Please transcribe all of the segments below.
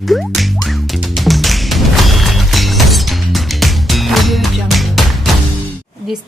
दिसते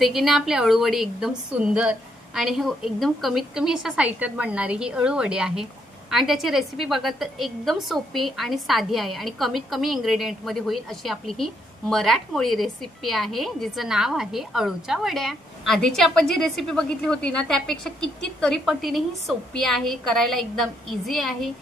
की ना आपली अळूवडी एकदम सुंदर आणि हे एकदम कमीत कमी अशा साहित्यात बनणारी ही अळूवडी आहे आणि त्याची रेसिपी बघा तर एकदम सोपी आणि साधी आहे आणि कमीत कमी इन्ग्रेडियंट मध्ये होईल अशी आपली ही मराठमोळी रेसिपी आहे जिचं नाव आहे अळूच्या वड्या। आधीची आपण जी रेसिपी बघितली होती ना त्यापेक्षा कितीतरी पटीने ही सोपी आहे, करायला एकदम इझी आहे।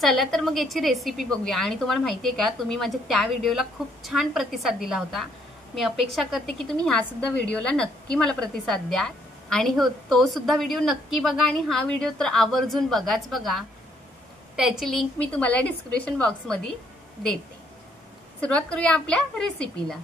चला तर मग याची रेसिपी बघूया। आणि तुम्हाला माहिती आहे का, तुम्ही माझ्या त्या व्हिडिओला खूप छान प्रतिसाद दिला होता। मी अपेक्षा करते की तुम्ही ह्या सुद्धा व्हिडिओला नक्की मला प्रतिसाद द्या आणि हो तो सुद्धा व्हिडिओ नक्की बघा आणि हा व्हिडिओ तर आवर्जून बघाच बघा। त्याची लिंक मी तुम्हाला डिस्क्रिप्शन बॉक्स मध्ये देते। सुरुवात करूया आपल्या रेसिपीला।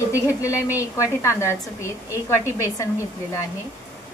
इथे घेतलेलं आहे मी 1 वाटी तांदळाचं पीठ, 1 वाटी बेसन घेतलेलं आहे,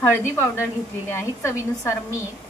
हळदी पावडर घेतलेली आहे, चवीनुसार मीठ,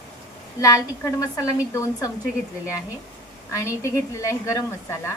लाल तिखट मसाला मी 2 चमचे घेतलेले आहे आणि इथे घेतलेला आहे गरम मसाला।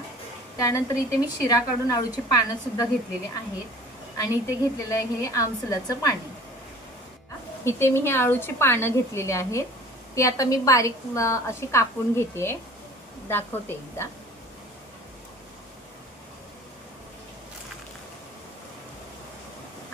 त्यानंतर इथे मी शिरा काढून अळूची पानं सुद्धा घेतलेली आहेत आणि इथे घेतलेलं आहे हे आमसुलाचं पाणी। इथे मी हे अळूची पानं घेतलेली आहेत, ती आता मी बारीक अशी कापून घेते, दाखवते एकदा।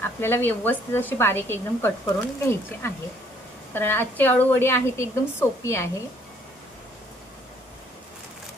आपल्याला व्यवस्थित अशी बारीक एकदम कट करून घ्यायची आहे, कारण आजची अळूवडी आहे ती एकदम सोपी आहे।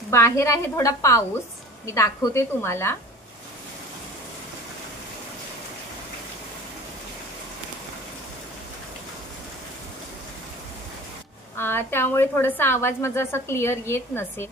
बाहेर आहे थोडा पाऊस, मी दाखवते तुम्हाला। त्यामुळे थोडासा आवाज माझा असा क्लिअर येत नसेल।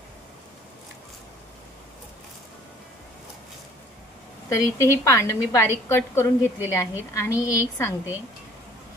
तर इथे ही पानं मी बारीक कट करून घेतलेले आहेत आणि एक सांगते,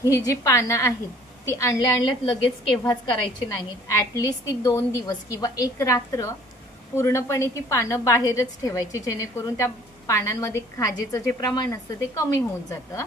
ही जी पानं आहेत ती आणल्यात लगेच केव्हाच करायची नाहीत। ऍटलीस्ट ती 2 दिवस किंवा 1 रात्र पूर्णपणे ती पानं बाहेरच ठेवायची, जेणेकरून त्या पानांमध्ये खाजेचं जे प्रमाण असतं ते कमी होत जातं।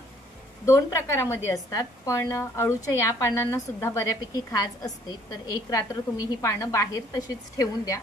2 प्रकारामध्ये असतात, पण अळूच्या या पानांना सुद्धा बऱ्यापैकी खाज असते। तर 1 रात्र तुम्ही ही पानं बाहेर तशीच ठेवून द्या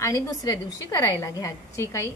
आणि दुसऱ्या दिवशी करायला घ्या जे काही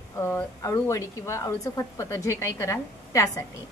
अळूवडी किंवा अळूचं फतफत जे काही कराल त्यासाठी।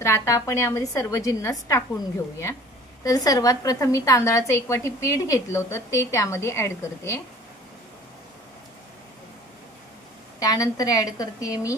तर आता आपण यामध्ये सर्व जिन्नस टाकून घेऊया। तर सर्वात प्रथम मी तांदळाचं 1 वाटी पीठ घेतलं होतं ते त्यामध्ये ऍड करते। त्यानंतर ऍड करते मी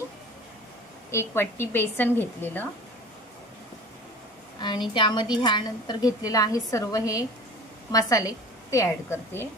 1 वाटी बेसन घेतलेलं आणि त्यामध्ये ह्यानंतर घेतलेलं आहे सर्व हे मसाले ते ऍड करते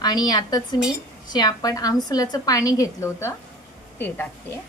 आणि यातच मी जे आपण आमसुलाचं पाणी घेतलं होतं ते टाकते।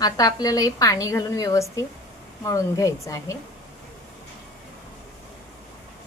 आता आपल्याला हे पाणी घालून व्यवस्थित मळून घ्यायचं आहे।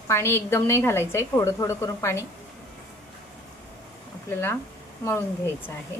पाणी एकदम नाही घालायचं आहे, थोडं थोडं करून पाणी आपल्याला मळून घ्यायचं आहे।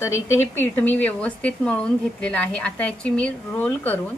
तर इथे हे पीठ मी व्यवस्थित मळून घेतलेलं आहे। आता याची मी रोल करून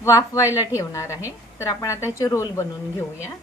वाफवायला ठेवणार आहे। तर आपण आता याचे रोल बनवून घेऊया।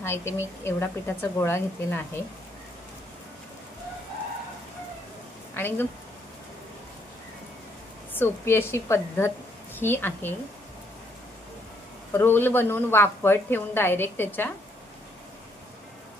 हा इथे मी एवढा पिठाचा गोळा घेतलेला आहे आणि एकदम सोपी अशी पद्धत ही आहे। रोल बनवून वाफवत ठेवून डायरेक्ट त्याच्या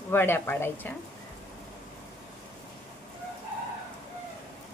वड्या पाडायच्या।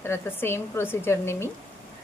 तर आता सेम प्रोसिजरने मी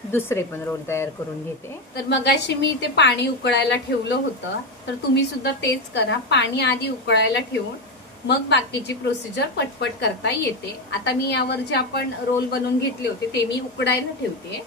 दुसरे पण रोल तयार करून घेते। तर मगाशी मी इथे पाणी उकळायला ठेवलं होतं, तर तुम्ही सुद्धा तेच करा। पाणी आधी उकळायला ठेवून मग बाकीची प्रोसिजर पटपट करता येते। आता मी यावर जे आपण रोल बनवून घेतले होते ते मी उकळायला ठेवते।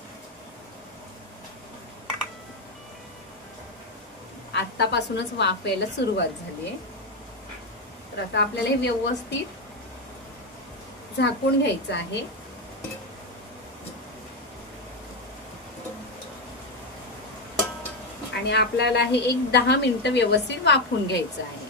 आतापासूनच वाफ यायला सुरुवात झाली आहे। तर आता आपल्याला हे व्यवस्थित झाकून घ्यायचं आहे आणि आपल्याला हे 10 मिनिटं व्यवस्थित वाफवून घ्यायचं आहे।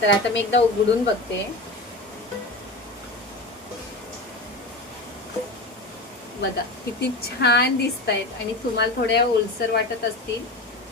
तर आता मी एकदा उघडून बघते, बघा किती छान दिसतायत आणि तुम्हाला थोड्या ओलसर वाटत असतील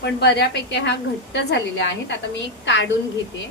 पण बऱ्यापैकी हा घट्ट झालेले आहेत। आता मी एक काढून घेते।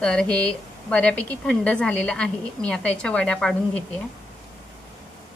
तर हे बऱ्यापैकी थंड झालेलं आहे। मी आता याच्या वड्या पाडून घेते।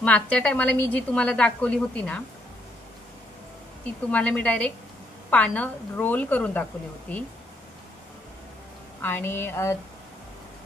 मागच्या टायमाला मी जी तुम्हाला दाखवली होती ना ती तुम्हाला मी डायरेक्ट पानं रोल करून दाखवली होती आणि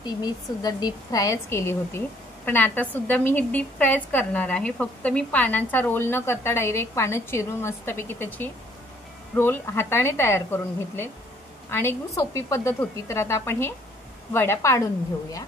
ती मी सुद्धा डीप फ्रायच केली होती, पण आता सुद्धा मी ही डीप फ्रायच करणार आहे. फक्त मी पानांचा रोल न करता डायरेक्ट पानं चिरून मस्तपैकी त्याची रोल हाताने तयार करून घेतले आणि एकदम सोपी पद्धत होती. तर आता आपण हे वड्या पाडून घेऊया.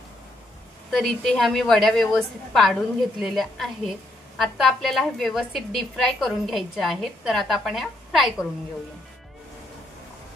तर इथे ह्या मी वड्या व्यवस्थित पाडून घेतलेल्या आहेत. आता आपल्याला हे व्यवस्थित डीप फ्राय करून घ्यायचे आहेत. तर आता आपण ह्या फ्राय करून घेऊया.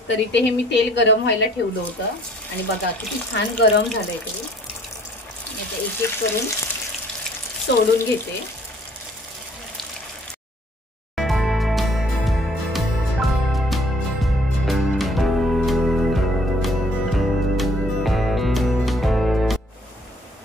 तर इथे हे मी तेल गरम व्हायला ठेवलं होतं आणि बघा किती छान गरम झालंय ते. आता एक एक करून सोडून घेते.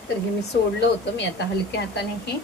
तर हे मी सोडलं होतं. मी आता हलक्या हाताने हे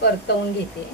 परतवून घेते.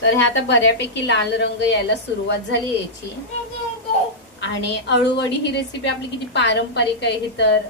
तर हे आता बऱ्यापैकी लाल रंग यायला सुरुवात झाली याची. आणि अळूवडी ही रेसिपी आपली किती पारंपरिक आहे हे तर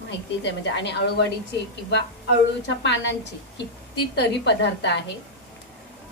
माहितीच आहे. म्हणजे आणि अळूवडीची किंवा अळूच्या पानांची कितीतरी पदार्थ आहे.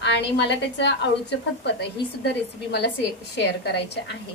आणि मला त्याचं अळूचं फतफत ही सुद्धा रेसिपी मला शेअर करायची आहे.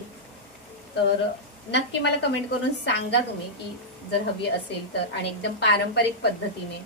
तर नक्की मला कमेंट करून सांगा तुम्ही की जर हवी असेल तर, आणि एकदम पारंपरिक पद्धतीने.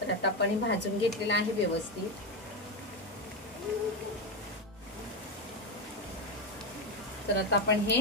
तर आता आपण हे भाजून घेतलेलं आहे व्यवस्थित. तर आता आपण हे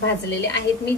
भाजलेले आहेत. मी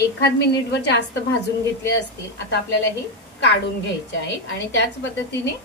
एखाद मिनिटवर जास्त भाजून घेतले असतील. आता आपल्याला हे काढून घ्यायचे आहे आणि त्याच पद्धतीने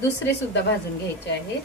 दुसरे सुद्धा भाजून घ्यायचे आहेत.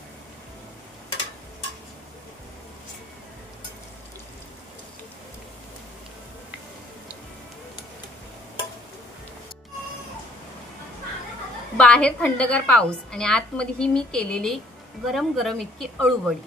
बाहेर थंडगार पाऊस आणि आतमध्ये ही मी केलेली गरम गरम इतकी अळूवडी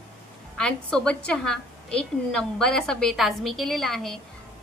आणि सोबत चहा, एक नंबर असा बेत आज मी केलेला आहे.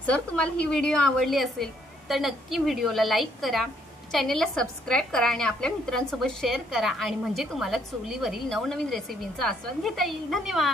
जर तुम्हाला ही व्हिडिओ आवडली असेल तर नक्की व्हिडिओला लाईक करा, चॅनलला सबस्क्राईब करा आणि आपल्या मित्रांसोबत शेअर करा. आणि म्हणजे तुम्हाला चुलीवरील नवनवीन रेसिपींचा आस्वाद घेता येईल. धन्यवाद.